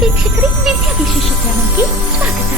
ವೀಕ್ಷಕರಿಗೆ ವಿದ್ಯಾ ವಿಶೇಷ ಚಾನಲ್ಗೆ ಸ್ವಾಗತ.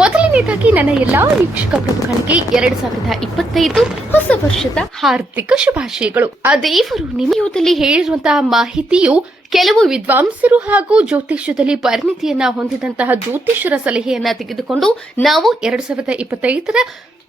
ಮೊದಲನೇದಾಗಿ ನನ್ನ ಎಲ್ಲಾ ವೀಕ್ಷಕ ಪ್ರಭುಗಳಿಗೆ 2025 ಹೊಸ ವರ್ಷದ ಹಾರ್ದಿಕ ಶುಭಾಶಯಗಳು. ಆ ದೇವರು ನಿಮಿಯೋದಲ್ಲಿ ಹೇಳಿರುವಂತಹ ಮಾಹಿತಿಯು ಕೆಲವು ವಿದ್ವಾಂಸರು ಹಾಗೂ ಜ್ಯೋತಿಷ್ಯದಲ್ಲಿ ಪರಿಣಿತಿಯನ್ನ ಹೊಂದಿದಂತಹ ಜ್ಯೋತಿಷ್ಯರ ಸಲಹೆಯನ್ನ ತೆಗೆದುಕೊಂಡು ನಾವು 2025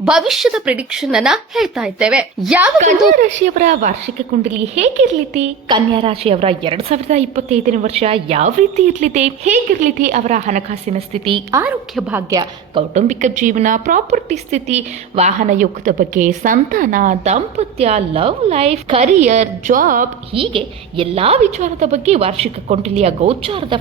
ಭವಿಷ್ಯದ ಪ್ರಿಡಿಕ್ಷನ್ ಅನ್ನ ಹೇಳ್ತಾ ಇದ್ದೇವೆ. ಯಾವ ಕನ್ಯಾ ರಾಶಿಯವರ ವಾರ್ಷಿಕ ಕುಂಡಲಿ ಹೇಗಿರ್ಲಿದೆ, ಕನ್ಯಾ ರಾಶಿಯವರ 2025 ವರ್ಷ ಯಾವ ರೀತಿ ಇರ್ಲಿದೆ, ಹೇಗಿರ್ಲಿದೆ ಅವರ ಹಣಕಾಸಿನ ಸ್ಥಿತಿ, ಆರೋಗ್ಯ ಭಾಗ್ಯ, ಕೌಟುಂಬಿಕ ಜೀವನ, ಪ್ರಾಪರ್ಟಿ ಸ್ಥಿತಿ, ವಾಹನ ಯೋಗದ ಬಗ್ಗೆ, ಸಂತಾನ, ದಾಂಪತ್ಯ, ಲವ್ ಲೈಫ್, ಕರಿಯರ್, ಜಾಬ್, ಹೀಗೆ ಎಲ್ಲಾ ವಿಚಾರದ ಬಗ್ಗೆ ವಾರ್ಷಿಕ ಕುಂಡಲಿಯ ಗೋಚಾರದ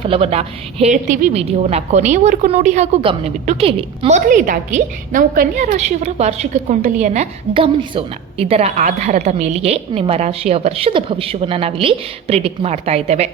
ಫಲವನ್ನ ಹೇಳ್ತೀವಿ. ವಿಡಿಯೋವನ್ನ ಕೊನೆಯವರೆಗೂ ನೋಡಿ ಹಾಗೂ ಗಮನವಿಟ್ಟು ಕೇಳಿ. ಮೊದಲನೇದಾಗಿ ನಾವು ಕನ್ಯಾ ರಾಶಿಯವರ ವಾರ್ಷಿಕ ಕುಂಡಲಿಯನ್ನ ಗಮನಿಸೋಣ. ಇದರ ಆಧಾರದ ಮೇಲೆಯೇ ನಿಮ್ಮ ರಾಶಿಯ ವರ್ಷದ ಭವಿಷ್ಯವನ್ನ ನಾವಿಲ್ಲಿ ಪ್ರಿಡಿಕ್ಟ್ ಮಾಡ್ತಾ ಇದ್ದೇವೆ.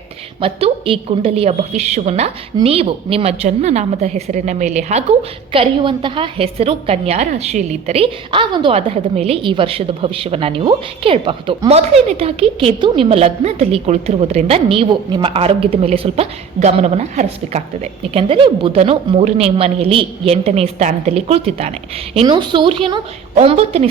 ಮತ್ತು ಈ ಕುಂಡಲಿಯ ಭವಿಷ್ಯವನ್ನ ನೀವು ನಿಮ್ಮ ಜನ್ಮನಾಮದ ಹೆಸರಿನ ಮೇಲೆ ಹಾಗೂ ಕರೆಯುವಂತಹ ಹೆಸರು ಕನ್ಯಾ ರಾಶಿಯಲ್ಲಿದ್ದರೆ ಆ ಒಂದು ಆಧಾರದ ಮೇಲೆ ಈ ವರ್ಷದ ಭವಿಷ್ಯವನ್ನ ನೀವು ಕೇಳಬಹುದು. ಮೊದಲನೇದಾಗಿ ಕೇತು ನಿಮ್ಮ ಲಗ್ನದಲ್ಲಿ ಕುಳಿತಿರುವುದರಿಂದ ನೀವು ನಿಮ್ಮ ಆರೋಗ್ಯದ ಮೇಲೆ ಸ್ವಲ್ಪ ಗಮನವನ್ನು ಹರಿಸಬೇಕಾಗ್ತದೆ. ಏಕೆಂದರೆ ಬುಧನು 3ನೇ ಮನೆಯಲ್ಲಿ 8ನೇ ಸ್ಥಾನದಲ್ಲಿ ಕುಳಿತಿದ್ದಾನೆ. ಇನ್ನು ಸೂರ್ಯನು 9ನೇ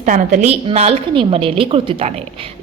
ಸ್ಥಾನದಲ್ಲಿ 4ನೇ ಮನೆಯಲ್ಲಿ ಕುಳಿತಿದ್ದಾನೆ.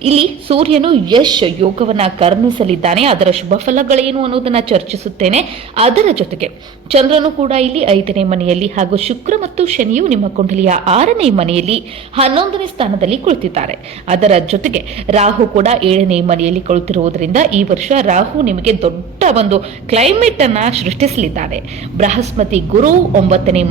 ಇಲ್ಲಿ ಸೂರ್ಯನು ಯಶ್ ಯೋಗವನ್ನ ಕರುಣಿಸಲಿದ್ದಾನೆ. ಅದರ ಶುಭ ಫಲಗಳೇನು ಅನ್ನೋದನ್ನ ಚರ್ಚಿಸುತ್ತೇನೆ. ಅದರ ಜೊತೆಗೆ ಚಂದ್ರನು ಕೂಡ ಇಲ್ಲಿ 5ನೇ ಮನೆಯಲ್ಲಿ ಹಾಗೂ ಶುಕ್ರ ಮತ್ತು ಶನಿಯು ನಿಮ್ಮ ಕುಂಡಲಿಯ 6ನೇ ಮನೆಯಲ್ಲಿ 11ನೇ ಸ್ಥಾನದಲ್ಲಿ ಕುಳಿತಿದ್ದಾರೆ. ಅದರ ಜೊತೆಗೆ ರಾಹು ಕೂಡ 7ನೇ ಮನೆಯಲ್ಲಿ ಕುಳಿತಿರುವುದರಿಂದ ಈ ವರ್ಷ ರಾಹು ನಿಮಗೆ ದೊಡ್ಡ ಒಂದು ಕ್ಲೈಮೇಟ್ ಅನ್ನ ಸೃಷ್ಟಿಸಲಿದ್ದಾನೆ. ಬೃಹಸ್ಪತಿ ಗುರು 9ನೇ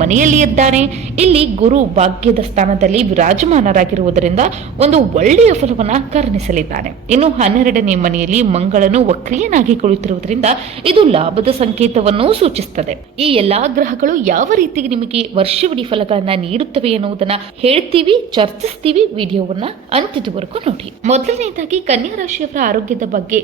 ಮನೆಯಲ್ಲಿ ಇದ್ದಾನೆ. ಇಲ್ಲಿ ಗುರು ಭಾಗ್ಯದ ಸ್ಥಾನದಲ್ಲಿ ವಿರಾಜಮಾನರಾಗಿರುವುದರಿಂದ ಒಂದು ಒಳ್ಳೆಯ ಫಲವನ್ನ ಕರುಣಿಸಲಿದ್ದಾನೆ. ಇನ್ನು 12ನೇ ಮನೆಯಲ್ಲಿ ಮಂಗಳನು ವಕ್ರಿಯನಾಗಿ ಕುಳಿತಿರುವುದರಿಂದ ಇದು ಲಾಭದ ಸಂಕೇತವನ್ನು ಸೂಚಿಸುತ್ತದೆ. ಈ ಎಲ್ಲಾ ಗ್ರಹಗಳು ಯಾವ ರೀತಿ ನಿಮಗೆ ವರ್ಷವಿಡೀ ಫಲಗಳನ್ನ ನೀಡುತ್ತವೆ ಎನ್ನುವುದನ್ನ ಹೇಳ್ತೀವಿ, ಚರ್ಚಿಸ್ತೀವಿ. ವಿಡಿಯೋವನ್ನ ಅಂತ್ಯದವರೆಗೂ ನೋಡಿ. ಮೊದಲನೇದಾಗಿ ಕನ್ಯಾ ರಾಶಿಯವರ ಆರೋಗ್ಯದ ಬಗ್ಗೆ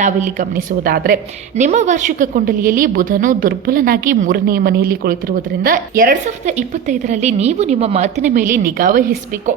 ನಾವಿಲ್ಲಿ ಗಮನಿಸುವುದಾದ್ರೆ, ನಿಮ್ಮ ವಾರ್ಷಿಕ ಕುಂಡಲಿಯಲ್ಲಿ ಬುಧನು ದುರ್ಬಲನಾಗಿ 3ನೇ ಮನೆಯಲ್ಲಿ ಕುಳಿತಿರುವುದರಿಂದ 2025ರಲ್ಲಿ ನೀವು ನಿಮ್ಮ ಮಾತಿನ ಮೇಲೆ ನಿಗಾ ವಹಿಸಬೇಕು.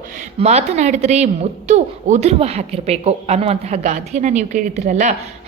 ಮಾತನಾಡಿದರೆ ಮುತ್ತು ಉದುರುವ ಹಾಕಿರಬೇಕು ಅನ್ನುವಂತಹ ಗಾದೆಯನ್ನ ನೀವು ಕೇಳಿದಿರಲ್ಲ,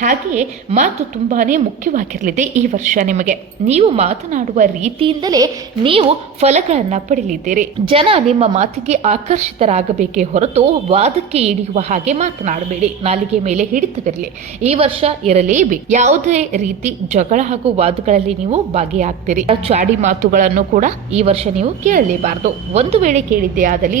ಹಾಗೆಯೇ ಮಾತು ತುಂಬಾನೇ ಮುಖ್ಯವಾಗಿರಲಿದೆ ಈ ವರ್ಷ. ನಿಮಗೆ ನೀವು ಮಾತನಾಡುವ ರೀತಿಯಿಂದಲೇ ನೀವು ಫಲಗಳನ್ನ ಪಡೆಯಲಿದ್ದೀರಿ. ಜನ ನಿಮ್ಮ ಮಾತಿಗೆ ಆಕರ್ಷಿತರಾಗಬೇಕೇ ಹೊರತು ವಾದಕ್ಕೆ ಹಿಡಿಯುವ ಹಾಗೆ ಮಾತನಾಡಬೇಡಿ. ನಾಲಿಗೆ ಮೇಲೆ ಹಿಡಿತವಿರಲಿ. ಈ ವರ್ಷ ಇರಲೇಬೇಕು. ಯಾವುದೇ ರೀತಿ ಜಗಳ ಹಾಗೂ ವಾದಗಳಲ್ಲಿ ನೀವು ಭಾಗಿಯಾಗ್ತೀರಿ. ಚಾಡಿ ಮಾತುಗಳನ್ನು ಕೂಡ ಈ ವರ್ಷ ನೀವು ಕೇಳಲೇಬಾರದು. ಒಂದು ವೇಳೆ ಕೇಳಿದ್ದೇ ಆದಲ್ಲಿ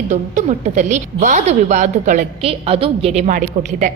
ದೊಡ್ಡ ಮಟ್ಟದಲ್ಲಿ ವಾದ ವಿವಾದಗಳಿಗೆ ಅದು ಎಡೆ ಮಾಡಿಕೊಡಲಿದೆ.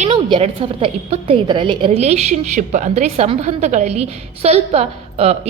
ಇನ್ನು 2025ರಲ್ಲಿ ರಿಲೇಶನ್ಶಿಪ್ ಅಂದ್ರೆ ಸಂಬಂಧಗಳಲ್ಲಿ ಸ್ವಲ್ಪ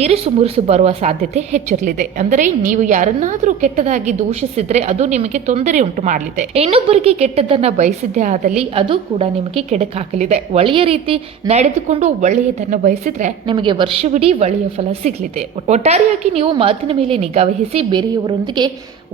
ಇರಿಸು ಮುರುಸು ಬರುವ ಸಾಧ್ಯತೆ ಹೆಚ್ಚಿರಲಿದೆ. ಅಂದರೆ ನೀವು ಯಾರನ್ನಾದ್ರೂ ಕೆಟ್ಟದಾಗಿ ದೂಷಿಸಿದ್ರೆ ಅದು ನಿಮಗೆ ತೊಂದರೆ ಉಂಟು ಮಾಡಲಿದೆ. ಇನ್ನೊಬ್ಬರಿಗೆ ಕೆಟ್ಟದನ್ನ ಬಯಸಿದ್ದೇ ಆದಲ್ಲಿ ಅದು ಕೂಡ ನಿಮಗೆ ಕೆಡಕಾಗಲಿದೆ. ಒಳ್ಳೆಯ ರೀತಿ ನಡೆದುಕೊಂಡು ಒಳ್ಳೆಯದನ್ನು ಬಯಸಿದ್ರೆ ನಿಮಗೆ ವರ್ಷವಿಡೀ ಒಳ್ಳೆಯ ಫಲ ಸಿಗಲಿದೆ. ಒಟ್ಟಾರೆಯಾಗಿ ನೀವು ಮಾತಿನ ಮೇಲೆ ನಿಗಾ ವಹಿಸಿ ಬೇರೆಯವರೊಂದಿಗೆ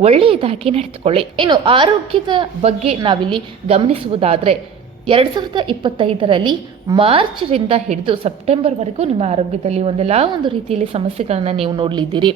ಒಳ್ಳೆಯದಾಗಿ ನಡೆದುಕೊಳ್ಳಿ. ಇನ್ನು ಆರೋಗ್ಯದ ಬಗ್ಗೆ ನಾವಿಲ್ಲಿ ಗಮನಿಸುವುದಾದ್ರೆ 2025ರಲ್ಲಿ ಮಾರ್ಚ್ ರಿಂದ ಹಿಡಿದು ಸೆಪ್ಟೆಂಬರ್ ವರೆಗೂ ನಿಮ್ಮ ಆರೋಗ್ಯದಲ್ಲಿ ಒಂದು ರೀತಿಯಲ್ಲಿ ಸಮಸ್ಯೆಗಳನ್ನ ನೀವು ನೋಡಲಿದ್ದೀರಿ.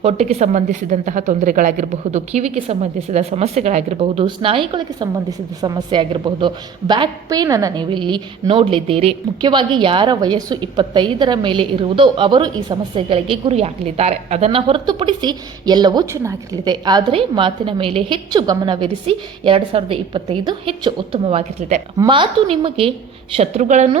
ಹೊಟ್ಟೆಗೆ ಸಂಬಂಧಿಸಿದಂತಹ ತೊಂದರೆಗಳಾಗಿರಬಹುದು, ಕಿವಿಗೆ ಸಂಬಂಧಿಸಿದ ಸಮಸ್ಯೆಗಳಾಗಿರಬಹುದು, ಸ್ನಾಯುಗಳಿಗೆ ಸಂಬಂಧಿಸಿದ ಸಮಸ್ಯೆ ಆಗಿರಬಹುದು, ಬ್ಯಾಕ್ ಪೇನ್ ಅನ್ನ ನೀವು ಇಲ್ಲಿ ನೋಡಲಿದ್ದೀರಿ. ಮುಖ್ಯವಾಗಿ ಯಾರ ವಯಸ್ಸು 25ರ ಮೇಲೆ ಇರುವುದೋ ಅವರು ಈ ಸಮಸ್ಯೆಗಳಿಗೆ ಗುರಿಯಾಗಲಿದ್ದಾರೆ. ಅದನ್ನು ಹೊರತುಪಡಿಸಿ ಎಲ್ಲವೂ ಚೆನ್ನಾಗಿರಲಿದೆ. ಆದರೆ ಮಾತಿನ ಮೇಲೆ ಹೆಚ್ಚು ಗಮನವಿರಿಸಿ 2025 ಹೆಚ್ಚು ಉತ್ತಮವಾಗಿರಲಿದೆ. ಮಾತು ನಿಮಗೆ ಶತ್ರುಗಳನ್ನು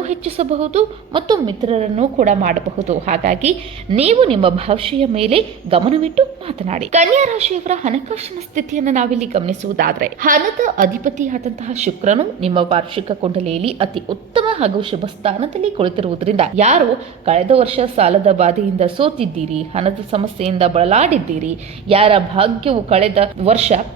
ಹೆಚ್ಚಿಸಬಹುದು ಮತ್ತು ಮಿತ್ರರನ್ನು ಕೂಡ ಮಾಡಬಹುದು. ಹಾಗಾಗಿ ನೀವು ನಿಮ್ಮ ಭಾಷೆಯ ಮೇಲೆ ಗಮನವಿಟ್ಟು ಮಾತನಾಡಿ. ಕನ್ಯಾ ರಾಶಿಯವರ ಹಣಕಾಸಿನ ಸ್ಥಿತಿಯನ್ನು ನಾವಿಲ್ಲಿ ಗಮನಿಸುವುದಾದ್ರೆ, ಹಣದ ಅಧಿಪತಿಯಾದಂತಹ ಶುಕ್ರನು ನಿಮ್ಮ ವಾರ್ಷಿಕ ಕುಂಡಲಿಯಲ್ಲಿ ಅತಿ ಉತ್ತಮ ಹಾಗೂ ಶುಭ ಸ್ಥಾನದಲ್ಲಿ ಕುಳಿತಿರುವುದರಿಂದ ಯಾರು ಕಳೆದ ವರ್ಷ ಸಾಲದ ಬಾಧೆಯಿಂದ ಸೋತಿದ್ದೀರಿ, ಹಣದ ಸಮಸ್ಯೆಯಿಂದ ಬಳಲಾಡಿದ್ದೀರಿ, ಯಾರ ಭಾಗ್ಯವು ಕಳೆದ ವರ್ಷ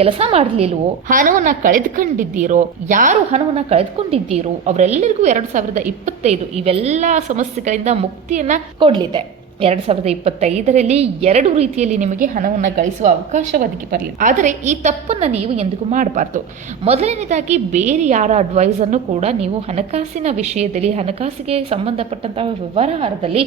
ಕೆಲಸ ಮಾಡಲಿಲ್ವೋ, ಹಣವನ್ನ ಕಳೆದುಕೊಂಡಿದ್ದೀರೋ, ಯಾರು ಹಣವನ್ನ ಕಳೆದುಕೊಂಡಿದ್ದೀರೋ ಅವರೆಲ್ಲರಿಗೂ 2025 ಇವೆಲ್ಲ ಸಮಸ್ಯೆಗಳಿಂದ ಮುಕ್ತಿಯನ್ನ ಕೊಡಲಿದೆ. 2025ರಲ್ಲಿ 2 ರೀತಿಯಲ್ಲಿ ನಿಮಗೆ ಹಣವನ್ನು ಗಳಿಸುವ ಅವಕಾಶ ಒದಗಿ ಬರಲಿ. ಆದರೆ ಈ ತಪ್ಪನ್ನ ನೀವು ಎಂದಿಗೂ ಮಾಡಬಾರ್ದು. ಮೊದಲನೇದಾಗಿ ಬೇರೆ ಯಾರ ಅಡ್ವೈಸ್ ಅನ್ನು ಕೂಡ ನೀವು ಹಣಕಾಸಿನ ವಿಷಯದಲ್ಲಿ, ಹಣಕಾಸಿಗೆ ಸಂಬಂಧಪಟ್ಟಂತಹ ವ್ಯವಹಾರದಲ್ಲಿ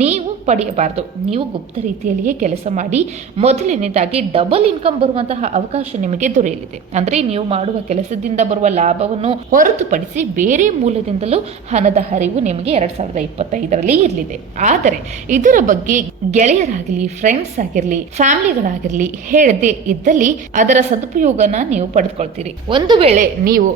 ನೀವು ಪಡೆಯಬಾರದು. ನೀವು ಗುಪ್ತ ರೀತಿಯಲ್ಲಿಯೇ ಕೆಲಸ ಮಾಡಿ ಮೊದಲನೇದಾಗಿ ಡಬಲ್ ಇನ್ಕಮ್ ಬರುವಂತಹ ಅವಕಾಶ ನಿಮಗೆ ದೊರೆಯಲಿದೆ. ಅಂದ್ರೆ ನೀವು ಮಾಡುವ ಕೆಲಸದಿಂದ ಬರುವ ಲಾಭವನ್ನು ಹೊರತುಪಡಿಸಿ ಬೇರೆ ಮೂಲದಿಂದಲೂ ಹಣದ ಹರಿವು ನಿಮಗೆ 2025ರಲ್ಲಿ ಇರಲಿದೆ. ಆದರೆ ಇದರ ಬಗ್ಗೆ ಗೆಳೆಯರಾಗಿರ್ಲಿ, ಫ್ರೆಂಡ್ಸ್ ಆಗಿರ್ಲಿ, ಫ್ಯಾಮಿಲಿಗಳಾಗಿರ್ಲಿ ಹೇಳದೆ ಇದ್ದಲ್ಲಿ ಅದರ ಸದುಪಯೋಗನ ನೀವು ಪಡೆದುಕೊಳ್ತೀರಿ. ಒಂದು ವೇಳೆ ನೀವು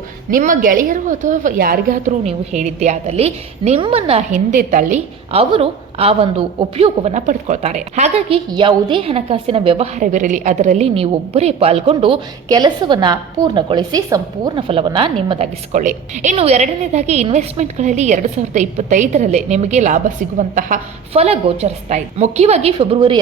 ನಿಮ್ಮ ಗೆಳೆಯರು ಅಥವಾ ಯಾರಿಗಾದರೂ ನೀವು ಹೇಳಿದ್ದೇ ಆದಲ್ಲಿ ನಿಮ್ಮನ್ನ ಹಿಂದೆ ತಳ್ಳಿ ಅವರು ಆ ಒಂದು ಉಪಯೋಗವನ್ನ ಪಡೆದುಕೊಳ್ತಾರೆ. ಹಾಗಾಗಿ ಯಾವುದೇ ಹಣಕಾಸಿನ ವ್ಯವಹಾರವಿರಲಿ ಅದರಲ್ಲಿ ನೀವೊಬ್ಬರೇ ಪಾಲ್ಗೊಂಡು ಕೆಲಸವನ್ನ ಪೂರ್ಣಗೊಳಿಸಿ ಸಂಪೂರ್ಣ ಫಲವನ್ನ ನಿಮ್ಮದಾಗಿಸಿಕೊಳ್ಳಿ. ಇನ್ನು ಎರಡನೇದಾಗಿ ಇನ್ವೆಸ್ಟ್ಮೆಂಟ್ಗಳಲ್ಲಿ 2025ರಲ್ಲಿ ನಿಮಗೆ ಲಾಭ ಸಿಗುವಂತಹ ಫಲ ಗೋಚರಿಸ್ತಾ ಇದೆ. ಮುಖ್ಯವಾಗಿ ಫೆಬ್ರವರಿ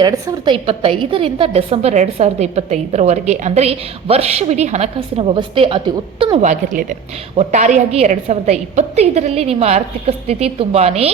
2025ರಿಂದ ಡಿಸೆಂಬರ್ 2025ರವರೆಗೆ ಅಂದರೆ ವರ್ಷವಿಡೀ ಹಣಕಾಸಿನ ವ್ಯವಸ್ಥೆ ಅತಿ ಉತ್ತಮವಾಗಿರಲಿದೆ. ಒಟ್ಟಾರೆಯಾಗಿ 2025ರಲ್ಲಿ ನಿಮ್ಮ ಆರ್ಥಿಕ ಸ್ಥಿತಿ ತುಂಬಾನೇ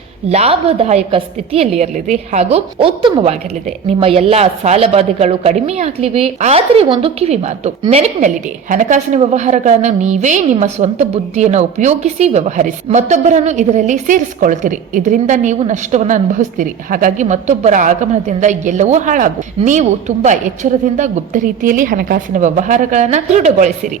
ಲಾಭದಾಯಕ ಸ್ಥಿತಿಯಲ್ಲಿ ಇರಲಿದೆ ಹಾಗೂ ಉತ್ತಮವಾಗಿರಲಿದೆ. ನಿಮ್ಮ ಎಲ್ಲಾ ಸಾಲಬಾಧೆಗಳು ಕಡಿಮೆಯಾಗಲಿವೆ. ಆದರೆ ಒಂದು ಕಿವಿ ಮಾತು ನೆನಪಿನಲ್ಲಿದೆ, ಹಣಕಾಸಿನ ವ್ಯವಹಾರಗಳನ್ನು ನೀವೇ ನಿಮ್ಮ ಸ್ವಂತ ಬುದ್ಧಿಯನ್ನು ಉಪಯೋಗಿಸಿ ವ್ಯವಹರಿಸಿ. ಮತ್ತೊಬ್ಬರನ್ನು ಇದರಲ್ಲಿ ಸೇರಿಸಿಕೊಳ್ಳುತ್ತೀರಿ. ಇದರಿಂದ ನೀವು ನಷ್ಟವನ್ನು ಅನುಭವಿಸ್ತೀರಿ. ಹಾಗಾಗಿ ಮತ್ತೊಬ್ಬರ ಆಗಮನದಿಂದ ಎಲ್ಲವೂ ಹಾಳಾಗು. ನೀವು ತುಂಬಾ ಎಚ್ಚರದಿಂದ ಗುಪ್ತ ರೀತಿಯಲ್ಲಿ ಹಣಕಾಸಿನ ವ್ಯವಹಾರಗಳನ್ನು ದೃಢಗೊಳಿಸಿರಿ.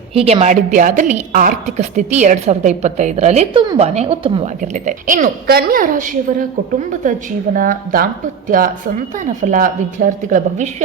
ಹೀಗೆ ಮಾಡಿದ್ದೇ ಆದಲ್ಲಿ ಆರ್ಥಿಕ ಸ್ಥಿತಿ 2025ರಲ್ಲಿ ತುಂಬಾನೇ ಉತ್ತಮವಾಗಿರಲಿದೆ. ಇನ್ನು ಕನ್ಯಾ ರಾಶಿಯವರ ಕುಟುಂಬದ ಜೀವನ, ದಾಂಪತ್ಯ, ಸಂತಾನ ಫಲ, ವಿದ್ಯಾರ್ಥಿಗಳ ಭವಿಷ್ಯ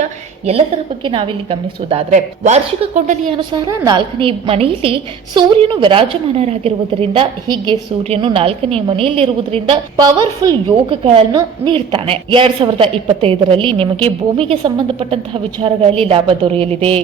ಎಲ್ಲದರ ಬಗ್ಗೆ ನಾವಿಲ್ಲಿ ಗಮನಿಸುವುದಾದ್ರೆ ವಾರ್ಷಿಕ ಕುಂಡಲಿಯ ಅನುಸಾರ 4ನೇ ಮನೆಯಲ್ಲಿ ಸೂರ್ಯನು ವಿರಾಜಮಾನರಾಗಿರುವುದರಿಂದ, ಹೀಗೆ ಸೂರ್ಯನು 4ನೇ ಮನೆಯಲ್ಲಿರುವುದರಿಂದ ಪವರ್ಫುಲ್ ಯೋಗಗಳನ್ನು ನೀಡ್ತಾನೆ. 2025ರಲ್ಲಿ ನಿಮಗೆ ಭೂಮಿಗೆ ಸಂಬಂಧಪಟ್ಟಂತಹ ವಿಚಾರಗಳಲ್ಲಿ ಲಾಭ ದೊರೆಯಲಿದೆ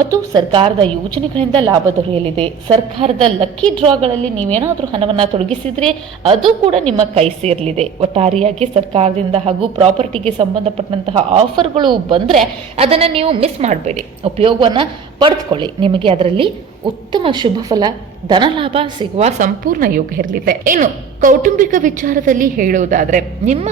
ಮತ್ತು ಸರ್ಕಾರದ ಯೋಜನೆಗಳಿಂದ ಲಾಭ ದೊರೆಯಲಿದೆ. ಸರ್ಕಾರದ ಲಕ್ಕಿ ಡ್ರಾಗಳಲ್ಲಿ ನೀವೇನಾದ್ರೂ ಹಣವನ್ನ ತೊಡಗಿಸಿದ್ರೆ ಅದು ಕೂಡ ನಿಮ್ಮ ಕೈ ಸೇರಲಿದೆ. ಒಟ್ಟಾರೆಯಾಗಿ ಸರ್ಕಾರದಿಂದ ಹಾಗೂ ಪ್ರಾಪರ್ಟಿಗೆ ಸಂಬಂಧಪಟ್ಟಂತಹ ಆಫರ್ಗಳು ಬಂದ್ರೆ ಅದನ್ನ ನೀವು ಮಿಸ್ ಮಾಡಬೇಡಿ, ಉಪಯೋಗವನ್ನ ಪಡೆದುಕೊಳ್ಳಿ. ನಿಮಗೆ ಅದರಲ್ಲಿ ಉತ್ತಮ ಶುಭ ಫಲ, ಧನಲಾಭ ಸಿಗುವ ಸಂಪೂರ್ಣ ಯೋಗ ಇರಲಿದೆ. ಇನ್ನು ಕೌಟುಂಬಿಕ ವಿಚಾರದಲ್ಲಿ ಹೇಳುವುದಾದ್ರೆ ನಿಮ್ಮ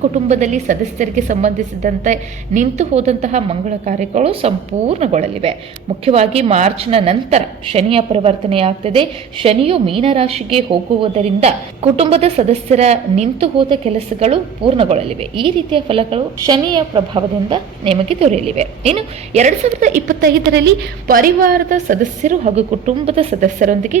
ಕುಟುಂಬದಲ್ಲಿ ಸದಸ್ಯರಿಗೆ ಸಂಬಂಧಿಸಿದಂತೆ ನಿಂತು ಹೋದಂತಹ ಮಂಗಳ ಕಾರ್ಯಗಳು ಸಂಪೂರ್ಣಗೊಳ್ಳಲಿವೆ. ಮುಖ್ಯವಾಗಿ ಮಾರ್ಚ್ನ ನಂತರ ಶನಿಯ ಪರಿವರ್ತನೆಯಾಗ್ತದೆ. ಶನಿಯು ಮೀನರಾಶಿಗೆ ಹೋಗುವುದರಿಂದ ಕುಟುಂಬದ ಸದಸ್ಯರ ನಿಂತು ಹೋದ ಕೆಲಸಗಳು ಪೂರ್ಣಗೊಳ್ಳಲಿವೆ. ಈ ರೀತಿಯ ಫಲಗಳು ಶನಿಯ ಪ್ರಭಾವದಿಂದ ನಿಮಗೆ ದೊರೆಯಲಿವೆ. ಇನ್ನು 2025ರಲ್ಲಿ ಪರಿವಾರದ ಸದಸ್ಯರು ಹಾಗೂ ಕುಟುಂಬದ ಸದಸ್ಯರೊಂದಿಗೆ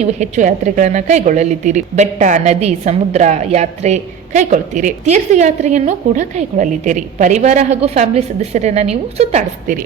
ನೀವು ಹೆಚ್ಚು ಯಾತ್ರೆಗಳನ್ನು ಕೈಗೊಳ್ಳಲಿದ್ದೀರಿ. ಬೆಟ್ಟ, ನದಿ, ಸಮುದ್ರ ಯಾತ್ರೆ ಕೈಗೊಳ್ತೀರಿ. ತೀರ್ಥಯಾತ್ರೆಯನ್ನು ಕೂಡ ಕೈಗೊಳ್ಳಲಿದ್ದೀರಿ. ಪರಿವಾರ ಹಾಗೂ ಫ್ಯಾಮಿಲಿ ಸದಸ್ಯರನ್ನ ನೀವು ಸುತ್ತಾಡಿಸ್ತೀರಿ.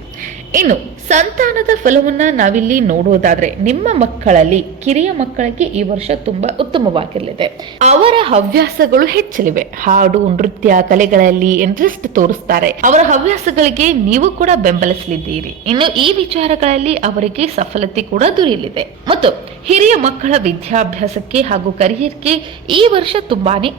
ಇನ್ನು ಸಂತಾನದ ಫಲವನ್ನ ನಾವಿಲ್ಲಿ ನೋಡುವುದಾದ್ರೆ ನಿಮ್ಮ ಮಕ್ಕಳಲ್ಲಿ ಕಿರಿಯ ಮಕ್ಕಳಿಗೆ ಈ ವರ್ಷ ತುಂಬಾ ಉತ್ತಮವಾಗಿರಲಿದೆ. ಅವರ ಹವ್ಯಾಸಗಳು ಹೆಚ್ಚಲಿವೆ. ಹಾಡು, ನೃತ್ಯ, ಕಲೆಗಳಲ್ಲಿ ಇಂಟ್ರೆಸ್ಟ್ ತೋರಿಸ್ತಾರೆ. ಅವರ ಹವ್ಯಾಸಗಳಿಗೆ ನೀವು ಕೂಡ ಬೆಂಬಲಿಸಲಿದ್ದೀರಿ. ಇನ್ನು ಈ ವಿಚಾರಗಳಲ್ಲಿ ಅವರಿಗೆ ಸಫಲತೆ ಕೂಡ ದೊರೆಯಲಿದೆ. ಮತ್ತು ಹಿರಿಯ ಮಕ್ಕಳ ವಿದ್ಯಾಭ್ಯಾಸಕ್ಕೆ ಹಾಗೂ ಕರಿಯರ್ಗೆ ಈ ವರ್ಷ ತುಂಬಾನೇ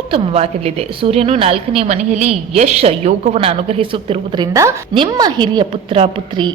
ಉತ್ತಮವಾಗಿರಲಿದೆ. ಸೂರ್ಯನು 4ನೇ ಮನೆಯಲ್ಲಿ ಯಶ್ ಯೋಗವನ್ನು ಅನುಗ್ರಹಿಸುತ್ತಿರುವುದರಿಂದ ನಿಮ್ಮ ಹಿರಿಯ ಪುತ್ರ ಪುತ್ರಿ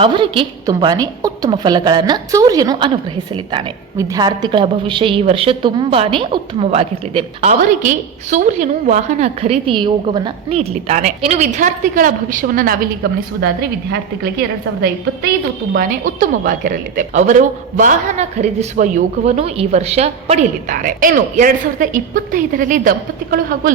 ಅವರಿಗೆ ತುಂಬಾನೇ ಉತ್ತಮ ಫಲಗಳನ್ನ ಸೂರ್ಯನು ಅನುಗ್ರಹಿಸಲಿದ್ದಾನೆ. ವಿದ್ಯಾರ್ಥಿಗಳ ಭವಿಷ್ಯ ಈ ವರ್ಷ ತುಂಬಾನೇ ಉತ್ತಮವಾಗಿರಲಿದೆ. ಅವರಿಗೆ ಸೂರ್ಯನು ವಾಹನ ಖರೀದಿ ಯೋಗವನ್ನ ನೀಡಲಿದ್ದಾನೆ. ಇನ್ನು ವಿದ್ಯಾರ್ಥಿಗಳ ಭವಿಷ್ಯವನ್ನ ನಾವಿಲ್ಲಿ ಗಮನಿಸುವುದಾದ್ರೆ ವಿದ್ಯಾರ್ಥಿಗಳಿಗೆ 2025 ತುಂಬಾನೇ ಉತ್ತಮವಾಗಿರಲಿದೆ. ಅವರು ವಾಹನ ಖರೀದಿಸುವ ಯೋಗವನ್ನು ಈ ವರ್ಷ ಪಡೆಯಲಿದ್ದಾರೆ. ಇನ್ನು 2025ರಲ್ಲಿ ದಂಪತಿಗಳು ಹಾಗೂ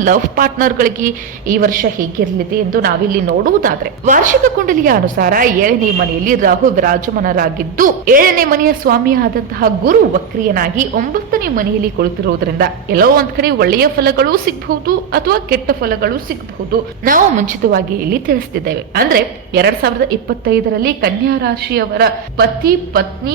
ಲವ್ ಪಾರ್ಟ್ನರ್ಗಳಿಗೆ ಈ ವರ್ಷ ಹೇಗಿರಲಿದೆ ಎಂದು ನಾವಿಲ್ಲಿ ನೋಡುವುದಾದ್ರೆ ವಾರ್ಷಿಕ ಕುಂಡಲಿಯ ಅನುಸಾರ 7ನೇ ಮನೆಯಲ್ಲಿ ರಾಹು ವಿರಾಜಮಾನರಾಗಿದ್ದು 7ನೇ ಮನೆಯ ಸ್ವಾಮಿಯಾದಂತಹ ಗುರು ವಕ್ರಿಯನಾಗಿ 9ನೇ ಮನೆಯಲ್ಲಿ ಕುಳಿತಿರುವುದರಿಂದ ಎಲ್ಲೋ ಒಂದ್ ಕಡೆ ಒಳ್ಳೆಯ ಫಲಗಳು ಸಿಗಬಹುದು ಅಥವಾ ಕೆಟ್ಟ ಫಲಗಳು ಸಿಗಬಹುದು. ನಾವು ಮುಂಚಿತವಾಗಿ ಇಲ್ಲಿ ತಿಳಿಸ್ತಿದ್ದೇವೆ. ಅಂದ್ರೆ 2025ರಲ್ಲಿ ಕನ್ಯಾ ರಾಶಿಯವರ ಪತಿ ಪತ್ನಿ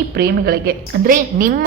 ಪ್ರೇಮಿಗಳಿಗೆ ಅಂದ್ರೆ ನಿಮ್ಮ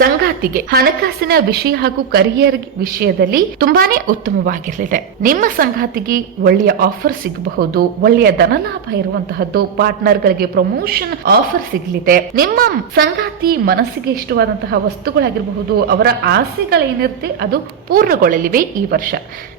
ಸಂಗಾತಿಗೆ ಹಣಕಾಸಿನ ವಿಷಯ ಹಾಗೂ ಕರಿಯರ್ ವಿಷಯದಲ್ಲಿ ತುಂಬಾನೇ ಉತ್ತಮವಾಗಿರಲಿದೆ. ನಿಮ್ಮ ಸಂಗಾತಿಗೆ ಒಳ್ಳೆಯ ಆಫರ್ ಸಿಗಬಹುದು. ಒಳ್ಳೆಯ ಧನಲಾಭ ಇರುವಂತಹದ್ದು. ಪಾರ್ಟ್ನರ್ಗಳಿಗೆ ನಿಮಗೆ ಪ್ರಮೋಷನ್ ಆಫರ್ ಸಿಗಲಿದೆ. ನಿಮ್ಮ ಸಂಗಾತಿ ಮನಸ್ಸಿಗೆ ಇಷ್ಟವಾದಂತಹ ವಸ್ತುಗಳಾಗಿರಬಹುದು, ಅವರ ಆಸೆಗಳೇನಿರುತ್ತೆ ಅದು ಪೂರ್ಣಗೊಳ್ಳಲಿವೆ ಈ ವರ್ಷ.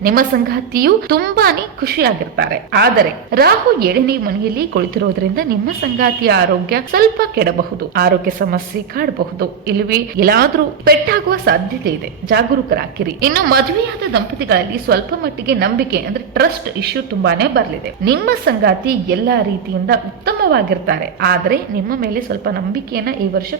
ನಿಮ್ಮ ಸಂಗಾತಿಯು ತುಂಬಾನೇ ಖುಷಿಯಾಗಿರ್ತಾರೆ. ಆದರೆ ರಾಹು 7ನೇ ಮನೆಯಲ್ಲಿ ಕುಳಿತಿರೋದ್ರಿಂದ ನಿಮ್ಮ ಸಂಗಾತಿಯ ಆರೋಗ್ಯ ಸ್ವಲ್ಪ ಕೆಡಬಹುದು, ಆರೋಗ್ಯ ಸಮಸ್ಯೆ ಕಾಡಬಹುದು, ಇಲ್ಲವೇ ಎಲ್ಲಾದ್ರೂ ಪೆಟ್ಟಾಗುವ ಸಾಧ್ಯತೆ ಇದೆ. ಜಾಗರೂಕರಾಗಿರಿ. ಇನ್ನು ಮದುವೆಯಾದ ದಂಪತಿಗಳಲ್ಲಿ ಸ್ವಲ್ಪ ಮಟ್ಟಿಗೆ ನಂಬಿಕೆ ಅಂದ್ರೆ ಟ್ರಸ್ಟ್ ಇಶ್ಯೂ ತುಂಬಾನೇ ಬರಲಿದೆ. ನಿಮ್ಮ ಸಂಗಾತಿ ಎಲ್ಲಾ ರೀತಿಯಿಂದ ಉತ್ತಮವಾಗಿರ್ತಾರೆ, ಆದರೆ ನಿಮ್ಮ ಮೇಲೆ ಸ್ವಲ್ಪ ನಂಬಿಕೆಯನ್ನ ಈ ವರ್ಷ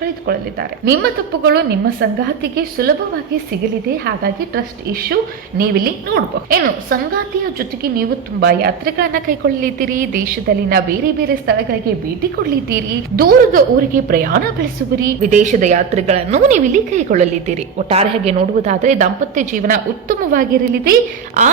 ಕಳೆದುಕೊಳ್ಳಲಿದ್ದಾರೆ. ನಿಮ್ಮ ತಪ್ಪುಗಳು ನಿಮ್ಮ ಸಂಗಾತಿಗೆ ಸುಲಭವಾಗಿ ಸಿಗಲಿದೆ, ಹಾಗಾಗಿ ಟ್ರಸ್ಟ್ ಇಶ್ಯೂ ನೀವಿಲ್ಲಿ ನೋಡಬಹುದು. ಏನು ಸಂಗಾತಿಯ ಜೊತೆಗೆ ನೀವು ತುಂಬಾ ಯಾತ್ರೆಗಳನ್ನ ಕೈಗೊಳ್ಳಲಿದ್ದೀರಿ, ದೇಶದಲ್ಲಿನ ಬೇರೆ ಬೇರೆ ಸ್ಥಳಗಳಿಗೆ ಭೇಟಿ ಕೊಡಲಿದ್ದೀರಿ, ದೂರದ ಊರಿಗೆ ಪ್ರಯಾಣ ಬೆಳೆಸುವಿರಿ, ವಿದೇಶದ ಯಾತ್ರೆಗಳನ್ನು ನೀವಿಲ್ಲಿ ಕೈಗೊಳ್ಳಲಿದ್ದೀರಿ. ಒಟ್ಟಾರೆಯಾಗಿ ನೋಡುವುದಾದರೆ ದಾಂಪತ್ಯ ಜೀವನ ಉತ್ತಮವಾಗಿರಲಿದೆ,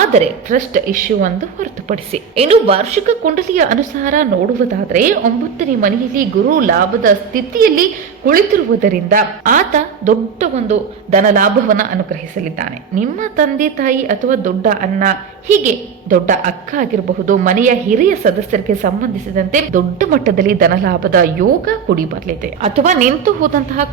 ಆದರೆ ಟ್ರಸ್ಟ್ ಇಶ್ಯೂ ಒಂದು ಹೊರತುಪಡಿಸಿ. ಇನ್ನು ವಾರ್ಷಿಕ ಕುಂಡಲಿಯ ಅನುಸಾರ ನೋಡುವುದಾದರೆ 9ನೇ ಮನೆಯಲ್ಲಿ ಗುರು ಲಾಭದ ಸ್ಥಿತಿಯಲ್ಲಿ ಕುಳಿತಿರುವುದರಿಂದ ಆತ ದೊಡ್ಡ ಒಂದು ಧನ ಲಾಭವನ್ನ ಅನುಗ್ರಹಿಸಲಿದ್ದಾನೆ. ನಿಮ್ಮ ತಂದೆ ತಾಯಿ ಅಥವಾ ದೊಡ್ಡ ಅಣ್ಣ, ಹೀಗೆ ದೊಡ್ಡ ಅಕ್ಕ ಆಗಿರಬಹುದು, ಮನೆಯ ಹಿರಿಯ ಸದಸ್ಯರಿಗೆ ಸಂಬಂಧಿಸಿದಂತೆ ದೊಡ್ಡ ಮಟ್ಟದಲ್ಲಿ ಧನ ಲಾಭದ ಯೋಗ ಕೂಡಿ ಬರಲಿದೆ. ಅಥವಾ ನಿಂತು ಹೋದಂತಹ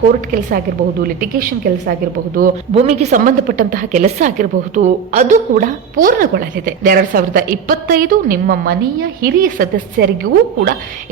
ಕೋರ್ಟ್ ಕೆಲಸ ಆಗಿರಬಹುದು, ಲಿಟಿಗೇಷನ್ ಕೆಲಸ ಆಗಿರಬಹುದು, ಭೂಮಿಗೆ ಸಂಬಂಧಪಟ್ಟಂತಹ ಕೆಲಸ ಆಗಿರಬಹುದು, ಅದು ಕೂಡ ಪೂರ್ಣಗೊಳ್ಳಲಿದೆ. 2025 ನಿಮ್ಮ ಮನೆಯ ಹಿರಿಯ ಸದಸ್ಯರಿಗೂ ಕೂಡ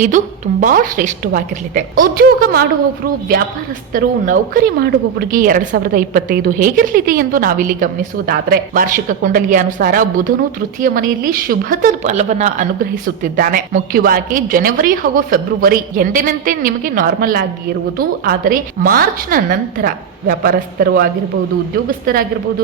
ಇದು ತುಂಬಾ ಶ್ರೇಷ್ಠವಾಗಿರಲಿದೆ. ಉದ್ಯೋಗ ಮಾಡುವವರು, ವ್ಯಾಪಾರಸ್ಥರು, ನೌಕರಿ ಮಾಡುವವರಿಗೆ 2025 ಹೇಗಿರಲಿದೆ ಎಂದು ನಾವಿಲ್ಲಿ ಗಮನಿಸುವುದಾದ್ರೆ, ವಾರ್ಷಿಕ ಕುಂಡಲಿಯ ಅನುಸಾರ ಬುಧನು ತೃತೀಯ ಮನೆಯಲ್ಲಿ ಶುಭದ ಫಲವನ್ನ ಅನುಗ್ರಹಿಸುತ್ತಿದ್ದಾನೆ. ಮುಖ್ಯವಾಗಿ ಜನವರಿ ಹಾಗೂ ಫೆಬ್ರವರಿ ಎಂದಿನಂತೆ ನಿಮಗೆ ನಾರ್ಮಲ್ ಆಗಿ ಇರುವುದು, ಆದರೆ ಮಾರ್ಚ್ ನ ನಂತರ ವ್ಯಾಪಾರಸ್ಥರು ಆಗಿರಬಹುದು, ಉದ್ಯೋಗಸ್ಥರಾಗಿರಬಹುದು,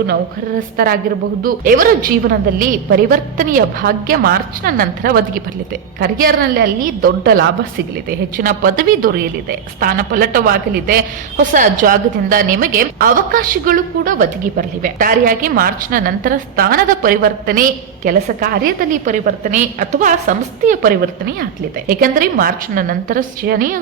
ನೌಕರಸ್ಥರಾಗಿರಬಹುದು, ಇವರ ಜೀವನದಲ್ಲಿ ಪರಿವರ್ತನೆಯ ಭಾಗ್ಯ ಮಾರ್ಚ್ ನ ನಂತರ ಒದಗಿ ಬರಲಿದೆ. ಕರಿಯರ್ ನಲ್ಲಿ ಅಲ್ಲಿ ದೊಡ್ಡ ಲಾಭ ಸಿಗಲಿದೆ, ಹೆಚ್ಚಿನ ಪದವಿ ದೊರೆಯಲಿದೆ, ಸ್ಥಾನ ಪಲಟವಾಗಲಿದೆ, ಹೊಸ ಜಾಗದಿಂದ ನಿಮಗೆ ಅವಕಾಶಗಳು ಕೂಡ ಒದಗಿ ಬರಲಿವೆ. ಒಟ್ಟಾರೆಯಾಗಿ ಮಾರ್ಚ್ ನ ನಂತರ ಸ್ಥಾನದ ಪರಿವರ್ತನೆ, ಕೆಲಸ ಕಾರ್ಯದಲ್ಲಿ ಪರಿವರ್ತನೆ ಅಥವಾ ಸಂಸ್ಥೆಯ ಪರಿವರ್ತನೆ ಆಗಲಿದೆ. ಏಕೆಂದರೆ ಮಾರ್ಚ್ ನ ನಂತರ ಶನಿಯ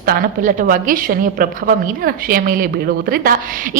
ಸ್ಥಾನ ಪಲ್ಲಟವಾಗಿ ಶನಿಯ ಪ್ರಭಾವ ಮೀನರಾಶಿಯ ಮೇಲೆ ಬೀಳುವುದರಿಂದ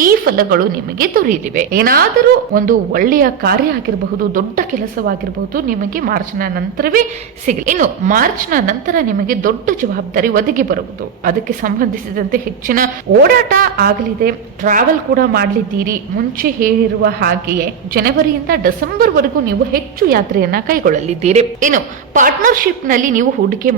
ಈ ಫಲಗಳು ನಿಮಗೆ ದೊರೆಯಲಿವೆ. ಏನಾದರೂ ಒಂದು ಒಳ್ಳೆಯ ಕಾರ್ಯ ಆಗಿರಬಹುದು, ದೊಡ್ಡ ಕೆಲಸವಾಗಿರಬಹುದು, ನಿಮಗೆ ಮಾರ್ಚ್ ನ ನಂತರವೇ ಸಿಗಲಿ. ಇನ್ನು ಮಾರ್ಚ್ ನ ನಂತರ ನಿಮಗೆ ದೊಡ್ಡ ಜವಾಬ್ದಾರಿ ಒದಗಿ ಬರುವುದು, ಅದಕ್ಕೆ ಸಂಬಂಧಿಸಿದಂತೆ ಹೆಚ್ಚಿನ ಓಡಾಟ ಆಗಲಿದೆ, ಟ್ರಾವೆಲ್ ಕೂಡ ಮಾಡಲಿದ್ದೀರಿ. ಮುಂಚೆ ಹೇಳಿರುವ ಹಾಗೆಯೇ ಜನವರಿಯಿಂದ ಡಿಸೆಂಬರ್ ವರೆಗೂ ನೀವು ಹೆಚ್ಚು ಯಾತ್ರೆಯನ್ನ ಕೈಗೊಳ್ಳಲಿದ್ದೀರಿ. ಇನ್ನು ಪಾರ್ಟ್ನರ್ಶಿಪ್ ನಲ್ಲಿ ನೀವು ಹೂಡಿಕೆ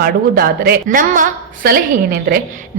ಮಾಡುವುದಾದರೆ ನಮ್ಮ ಸಲಹೆ ಏನೆಂದ್ರೆ,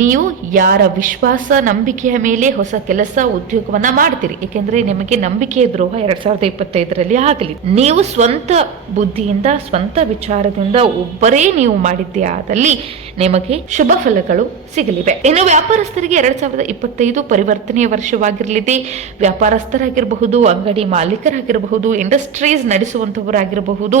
ನೀವು ಯಾರ ವಿಶ್ವಾಸ ನಂಬಿಕೆಯ ಮೇಲೆ ಹೊಸ ಕೆಲಸ ಉದ್ಯೋಗವನ್ನ ಮಾಡ್ತೀರಿ, ಏಕೆಂದ್ರೆ ನಿಮಗೆ ನಂಬಿಕೆಯ ದ್ರೋಹ 2025ರಲ್ಲಿ ಆಗಲಿ. ನೀವು ಸ್ವಂತ ಬುದ್ಧಿಯಿಂದ, ಸ್ವಂತ ವಿಚಾರದಿಂದ ಒಬ್ಬರೇ ನೀವು ಮಾಡಿದ್ದೇ ಆದಲ್ಲಿ ನಿಮಗೆ ಶುಭ ಫಲಗಳು ಸಿಗಲಿವೆ. ಇನ್ನು ವ್ಯಾಪಾರಸ್ಥರಿಗೆ 2025 ಪರಿವರ್ತನೆಯ ವರ್ಷವಾಗಿರಲಿದೆ. ವ್ಯಾಪಾರಸ್ಥರಾಗಿರಬಹುದು, ಅಂಗಡಿ ಮಾಲೀಕರಾಗಿರಬಹುದು, ಇಂಡಸ್ಟ್ರೀಸ್ ನಡೆಸುವಂತವರಾಗಿರಬಹುದು,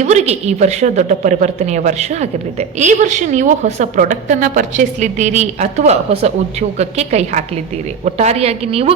ಇವರಿಗೆ ಈ ವರ್ಷ ದೊಡ್ಡ ಪರಿವರ್ತನೆಯ ವರ್ಷ ಆಗಿರಲಿದೆ. ಈ ವರ್ಷ ನೀವು ಹೊಸ ಪ್ರಾಡಕ್ಟ್ ಅನ್ನ ಪರ್ಚೇಸ್ಲಿದ್ದೀರಿ ಅಥವಾ ಹೊಸ ಉದ್ಯೋಗಕ್ಕೆ ಕೈ ಹಾಕಲಿದ್ದೀರಿ. ಒಟ್ಟಾರೆಯಾಗಿ ನೀವು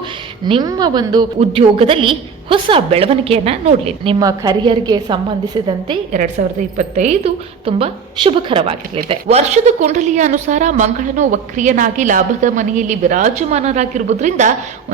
ನಿಮ್ಮ ಒಂದು ಉದ್ಯೋಗದಲ್ಲಿ ಹೊಸ ಬೆಳವಣಿಗೆಯನ್ನ ನೋಡ್ಲಿ. ನಿಮ್ಮ ಕರಿಯರ್ಗೆ ಸಂಬಂಧಿಸಿದಂತೆ 2025 ತುಂಬಾ ಶುಭಕರವಾಗಿರಲಿದೆ. ವರ್ಷದ ಕುಂಡಲಿಯ ಅನುಸಾರ ಮಂಗಳನು ವಕ್ರಿಯನಾಗಿ ಲಾಭದ ಮನೆಯಲ್ಲಿ ವಿರಾಜಮಾನರಾಗಿರುವುದರಿಂದ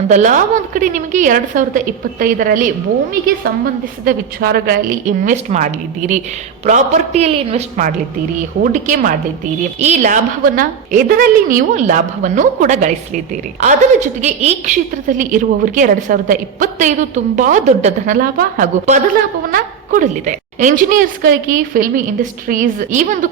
ಒಂದಲ್ಲ ಒಂದ್ ಕಡೆ ನಿಮಗೆ 2025ರಲ್ಲಿ ಭೂಮಿಗೆ ಸಂಬಂಧಿಸಿದ ವಿಚಾರಗಳಲ್ಲಿ ಇನ್ವೆಸ್ಟ್ ಮಾಡಲಿದ್ದೀರಿ, ಪ್ರಾಪರ್ಟಿಯಲ್ಲಿ ಇನ್ವೆಸ್ಟ್ ಮಾಡಲಿದ್ದೀರಿ, ಹೂಡಿಕೆ ಮಾಡಲಿದ್ದೀರಿ. ಈ ಲಾಭವನ್ನ ಇದರಲ್ಲಿ ನೀವು ಲಾಭವನ್ನು ಕೂಡ ಗಳಿಸಲಿದ್ದೀರಿ. ಅದರ ಜೊತೆಗೆ ಈ ಕ್ಷೇತ್ರದಲ್ಲಿ ಇರುವವರಿಗೆ 2025 ತುಂಬಾ ದೊಡ್ಡ ಧನಲಾಭ ಹಾಗೂ ಪದಲಾಭವನ್ನ ಕೊಡಲಿದೆ. ಇಂಜಿನಿಯರ್ಸ್ ಗಳಿಗೆ, ಫಿಲ್ಮಿ ಇಂಡಸ್ಟ್ರೀಸ್ ಈ ಒಂದು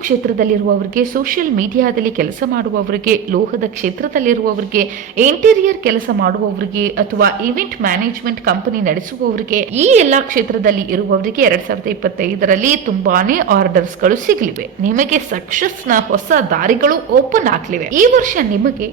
ಕ್ಷೇತ್ರದಲ್ಲಿರುವವರಿಗೆ, ಸೋಷಿಯಲ್ ಮೀಡಿಯಾದಲ್ಲಿ ಕೆಲಸ ಮಾಡುವವರಿಗೆ, ಲೋಹದ ಕ್ಷೇತ್ರದಲ್ಲಿರುವವರಿಗೆ, ಇಂಟೀರಿಯರ್ ಕೆಲಸ ಮಾಡುವವರಿಗೆ ಅಥವಾ ಇವೆಂಟ್ ಮ್ಯಾನೇಜ್ಮೆಂಟ್ ಕಂಪನಿ ನಡೆಸುವವರಿಗೆ, ಈ ಎಲ್ಲಾ ಕ್ಷೇತ್ರದಲ್ಲಿ ಇರುವವರಿಗೆ 2025ರಲ್ಲಿ ತುಂಬಾನೇ ಆರ್ಡರ್ಸ್ ಗಳು ಸಿಗಲಿವೆ. ನಿಮಗೆ ಸಕ್ಸಸ್ ನ ಹೊಸ ದಾರಿಗಳು ಓಪನ್ ಆಗ್ಲಿವೆ. ಈ ವರ್ಷ ನಿಮಗೆ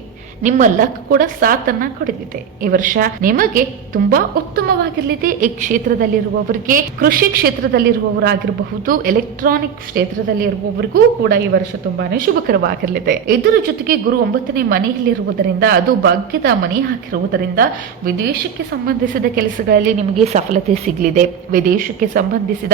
ನಿಮ್ಮ ಲಕ್ ಕೂಡ ಸಾಥನ್ನ ಕೊಡಲಿದೆ. ಈ ವರ್ಷ ನಿಮಗೆ ತುಂಬಾ ಉತ್ತಮವಾಗಿರಲಿದೆ. ಈ ಕ್ಷೇತ್ರದಲ್ಲಿರುವವರಿಗೆ, ಕೃಷಿ ಕ್ಷೇತ್ರದಲ್ಲಿರುವವರಾಗಿರಬಹುದು, ಎಲೆಕ್ಟ್ರಾನಿಕ್ ಕ್ಷೇತ್ರದಲ್ಲಿರುವವರಿಗೂ ಕೂಡ ಈ ವರ್ಷ ತುಂಬಾನೇ ಶುಭಕರವಾಗಿರಲಿದೆ. ಇದರ ಜೊತೆಗೆ ಗುರು 9ನೇ ಮನೆಯಲ್ಲಿರುವುದರಿಂದ, ಅದು ಭಾಗ್ಯದ ಮನೆ ಹಾಕಿರುವುದರಿಂದ ವಿದೇಶಕ್ಕೆ ಸಂಬಂಧಿಸಿದ ಕೆಲಸಗಳಲ್ಲಿ ನಿಮಗೆ ಸಫಲತೆ ಸಿಗಲಿದೆ. ವಿದೇಶಕ್ಕೆ ಸಂಬಂಧಿಸಿದ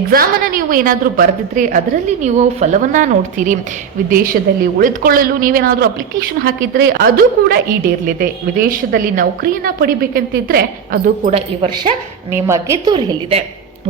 ಎಕ್ಸಾಮ್ ಅನ್ನ ನೀವು ಏನಾದ್ರೂ ಬರೆದಿದ್ರೆ ಅದರಲ್ಲಿ ನೀವು ಫಲವನ್ನ ನೋಡ್ತೀರಿ. ವಿದೇಶದಲ್ಲಿ ಉಳಿದುಕೊಳ್ಳಲು ನೀವೇನಾದ್ರೂ ಅಪ್ಲಿಕೇಶನ್ ಹಾಕಿದ್ರೆ ಅದು ಕೂಡ ಈಡೇರಲಿದೆ. ವಿದೇಶದಲ್ಲಿ ನೌಕರಿಯನ್ನ ಪಡಿಬೇಕಂತಿದ್ರೆ ಅದು ಕೂಡ ಈ ವರ್ಷ ನಿಮಗೆ ದೊರೆಯಲಿದೆ.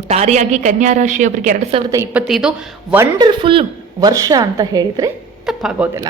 ಒಟ್ಟಾರೆಯಾಗಿ ಕನ್ಯಾ ರಾಶಿಯವರಿಗೆ 2025 ವಂಡರ್ಫುಲ್ ವರ್ಷ ಅಂತ ಹೇಳಿದ್ರೆ ತಪ್ಪಾಗೋದಿಲ್ಲ.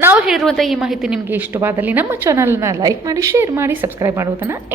ನಾವು ಹೇಳಿರುವಂಥ ಈ ಮಾಹಿತಿ ನಿಮಗೆ ಇಷ್ಟವಾದಲ್ಲಿ ನಮ್ಮ ಚಾನಲ್ನ ಲೈಕ್ ಮಾಡಿ, ಶೇರ್ ಮಾಡಿ, ಸಬ್ಸ್ಕ್ರೈಬ್ ಮಾಡುವುದನ್ನು